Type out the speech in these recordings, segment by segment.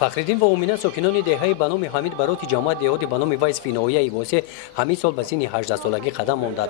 فخرالدین و امینه ساکنان دهه به نام حمید برات جامعه دهاتی به نام ویس فینایی واسه همین سال به سن 18 سالگی قدم ماندند.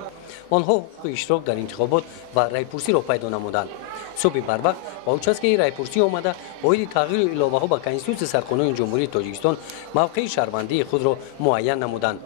آنها حقوق اشتراک در انتخابات و رایپرسی را پیدا نمودند. صبح بروقت با участке رایپرسی آمده باید تغییر علاوه ها به کنستیتوسیون سرقانون جمهوری تاجیکستان موقع شهروندی خود را معین نمودند.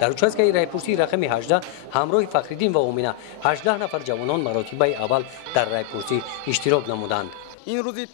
در участке رایپرسی رقم 18 همراه فخرالدین و امینه 18 نفر جوانان مراتبه اول در رایپرسی اشتراک نمودند. این روزی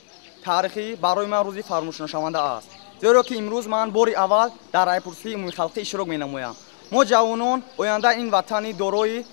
تاریخی برای من روزی فراموش نشونده است، زیرا که امروز من بار اول در رایپرسی عمومی خلقی اشتراک می‌نمایم. ما جوانان آینده این وطنی دارای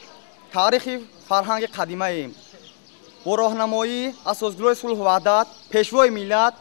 تاریخی فرهنگ قدیمی ایم. با راهنمایی اساسگروه صلح و وحدت پیشوای ملت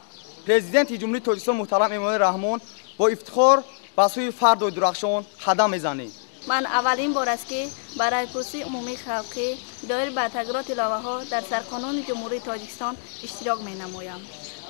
پرزیدنت جمهوری تاجیکستان محترم امامزاده رحمان با افتخار به سوی فرد و درخشان قدم می‌زنیم. من اولین بار است که برای پرسی عمومی خلقی دایر به تغییرات لایحه‌ها در سرقانون جمهوری تاجیکستان اشتراک می‌نمایم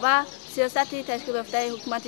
و سیاست تشکیل یافته حکومت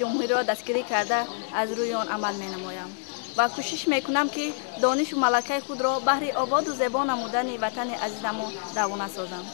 جمهوری را دستگیری کرده از روی آن عمل می‌نمایم و کوشش می‌کنم که دانش و ملکه خود را بهر آباد و زیبا نمودن وطن عزیزم روانه سازم.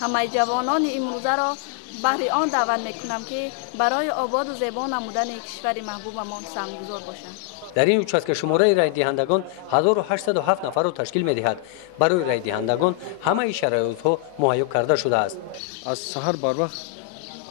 همه جوانان امروزه را بهر آن دعوت می‌کنم که برای آباد و زیبا نمودن کشور محبوبمان سهمگذار باشند. در این участке شماره رای دهندگان 1807 نفر را تشکیل می‌دهد. برای رای دهندگان همه شرایط‌ها مهیا کرده شده است. از سحر بر وقت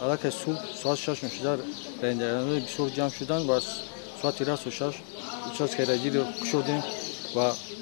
البته صبح ساعت 6 می‌شد رای دهندگان بسیار جمع شدند و ساعت 6 участке رای را گشودیم و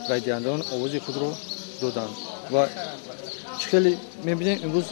رای دهندگان آواز خود را دادند و خیلی می‌بینیم امروز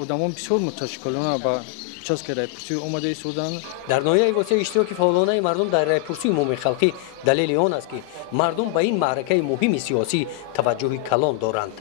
آدمان بسیار متشکلانه با участке رایپرسی آمده ایستادند. در ناحیه واسه اشتراک فعالانه مردم در رایپرسی عمومی خلقی دلیل آن است که مردم به این معرکه مهم سیاسی توجه کلان دارند.